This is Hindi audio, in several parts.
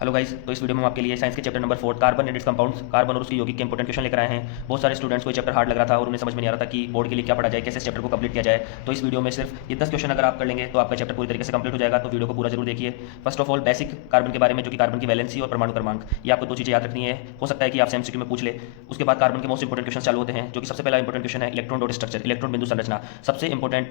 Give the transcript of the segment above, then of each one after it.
हेलो गाइस, तो इस वीडियो में हम आपके लिए साइंस के chapter number 4 carbon and it's compounds, carbon और उसकी यौगिक के इंपॉर्टेंट क्वेश्चन लेकर आए हैं। बहुत सारे स्टूडेंट्स को ये चैप्टर हार्ड लग रहा था और उन्हें समझ में नहीं आ रहा था कि बोर्ड के लिए क्या पढ़ा जाए, कैसे इस चैप्टर को कंप्लीट किया जाए। तो इस वीडियो में सिर्फ ये 10 क्वेश्चन अगर आप कर लेंगे तो आपका चैप्टर पूरी तरीके से कंप्लीट हो जाएगा। तो वीडियो को पूरा जरूर देखिए। First of all basic carbon के बारे में, जो कि कार्बन की वैलेंसी और परमाणु क्रमांक, ये आपको दो चीज़ें याद रखनी है। हो सकता है कि आपसे एमसीक्यू में पूछ ले। उसके बाद कार्बन के मोस्ट इंपॉर्टेंट क्वेश्चन चालू होते हैं, जो कि सबसे पहला इंपॉर्टेंट क्वेश्चन है इलेक्ट्रॉन डॉट स्ट्रक्चर, इलेक्ट्रॉन बिंदु संरचना। सबसे इंपॉर्टेंट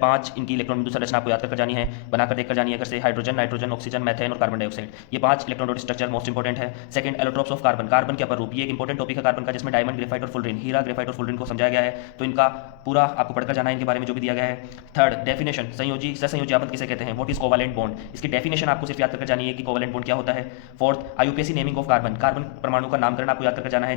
5 इनकी इलेक्ट्रॉन बिंदु संरचना आपको याद कर जानी है, बनाकर देखकर जानी है। अगर से हाइड्रोजन, नाइट्रोजन, ऑक्सीजन, मैथेन और कार्बन डाइऑक्साइड, ये 5 electron dot structure most important है। Second, allotropes of carbon, carbon के अपर रूप, ये एक इंपॉर्टेंट टॉपिक है कार्बन का, जिसमें डायमंड, ग्रेफाइट और फुलरिन, हीरा, ग्रेफाइट और फुलरिन को समझाया गया है। तो इनका पूरा आपको पढ़कर जाना है, इनके बारे में जो भी दिया गया है। थर्ड, डेफिनेशन, संयोजी सहसंयोजी आपस किसे कहते हैं, व्हाट इज कोवेलेंट बॉन्ड, इसकी डेफिनेशन आपको सिर्फ याद करके जानी है कि कोवेलेंट बॉन्ड क्या होता है। Fourth, IUPAC naming of carbon, carbon परमाणु का नामकरण आपको याद करके जाना है,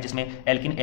जिसमें एल्किन,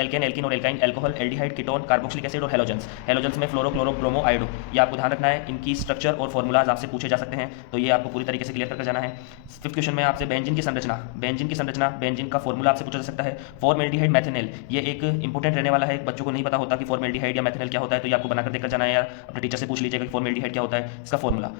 एल्केन और alkyne, alcohol, aldehyde, ketone, carboxylic acid और हेलोजेंस। हेलोजेंस में फ्लोरो, क्लोरो, ब्रोमो, आयोडो, ये आपको ध्यान रखना है। इनकी स्ट्रक्चर और फॉर्मूलाज आपसे पूछे जा सकते हैं, तो ये आपको पूरी तरीके से क्लियर करके जाना है। फिफ्थ क्वेश्चन में आपसे बेंजीन की संरचना, बेंजीन का फॉर्मूला आपसे पूछा जा सकता है। फॉर्मेल्डिहाइड, मैथेनॉल, ये एक इंपॉर्टेंट रहने वाला है, बच्चों को नहीं पता होता कि फॉर्मेल्डिहाइड या मैथेनॉल क्या होता है, तो ये आपको बनाकर देखकर जाना है, या अपने टीचर से पूछ लीजिएगा कि फॉर्मेल्डिहाइड क्या होता है, इसका formula.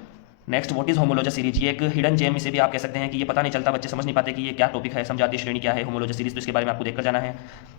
Next, what is homologous series, ये एक हिडन जेम इसे भी आप कह सकते हैं कि ये पता नहीं चलता, बच्चे समझ नहीं पाते कि ये क्या टॉपिक है, समझाती श्रेणी क्या है होमोलॉजस सीरीज, तो इसके बारे में आपको देखकर जाना है।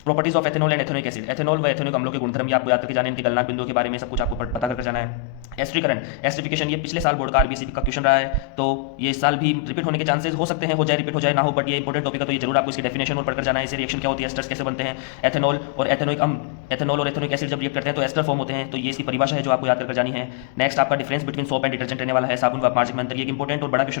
Properties of ethanol and ethanoic acid, ethanol व एथेनोइक अम्लों के गुणधर्म ये आपको याद करके जाने, इनके गलनांक बिंदुओं के बारे में सब कुछ आपको पता करके जाना है। एस्ट्रीकरण, एस्ट्रिफिकेशन, ये पिछले साल बोर्ड का आरबीसी का क्वेश्चन रहा है, तो ये इस साल भी रिपीट होने के चांसेस हो सकते हैं, हो जाए रिपीट हो जाए ना हो, बट ये इंपॉर्टेंट टॉपिक है, तो ये जरूर आपको इसकी डेफिनेशन और पढ़कर जाना है। इसे रिएक्शन क्या होती है, एस्टर्स कैसे बनते हैं, एथेनॉल और एथेनोइक अम्ल, एथेनॉल और एथेनोइक एसिड जब रिएक्ट करते हैं तो एस्टर फॉर्म होते हैं, तो ये इसकी परिभाषा है जो आपको याद करके जानी है। नेक्स्ट, आपका difference between soap and detergent रहने वाला है, साबुन व अपमार्जक में अंतर, ये एक इंपॉर्टेंट और बड़ा क्वेश्चन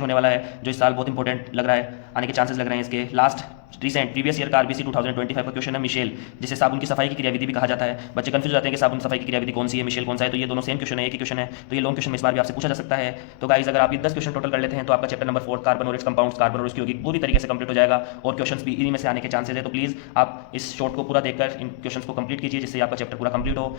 होने वाला है, जो इस साल बहुत इंपॉर्टेंट लग रहा है, आने के चांसेस लग रहे हैं इसके। लास्ट, रिसेंट प्रीवियस ईयर का आरबीसी 2025 का क्वेश्चन है मिशेल, जिसे साबुन की सफाई की क्रियाविधि भी कहा जाता है। बच्चे कंफ्यूज जाते हैं कि साबुन सफाई की क्रियाविधि कौन सी है, मिशेल कौन सा है, तो ये दोनों सेम क्वेश्चन है, एक ही क्वेश्चन है, तो ये लॉन्ग क्वेश्चन इस बार भी आपसे पूछा जा सकता है। तो गाइस, अगर आप ये 10 क्वेश्चन टोटल कर लेते हैं तो आपका चैप्टर नंबर 4 कार्बन और इट्स कंपाउंड्स, कार्बन और उसकी यौगिक पूरी तरीके से कंप्लीट हो जाएगा, और क्वेश्चंस भी इन्हीं में से आने के चांसेस है। तो प्लीज आप इस शॉर्ट को पूरा देखकर इन क्वेश्चंस को कंप्लीट कीजिए, जिससे आपका चैप्टर पूरा कंप्लीट हो।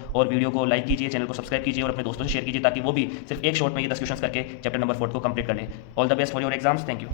और वीडियो को लाइक कीजिए, चैनल को सब्सक्राइब कीजिए और अपने दोस्तों से शेयर कीजिए, ताकि वो भी सिर्फ एक शॉर्ट में ये 10 क्वेश्चन करके चैप्टर नंबर 4 को कंप्लीट कर लें। All the best for your exams, thank you.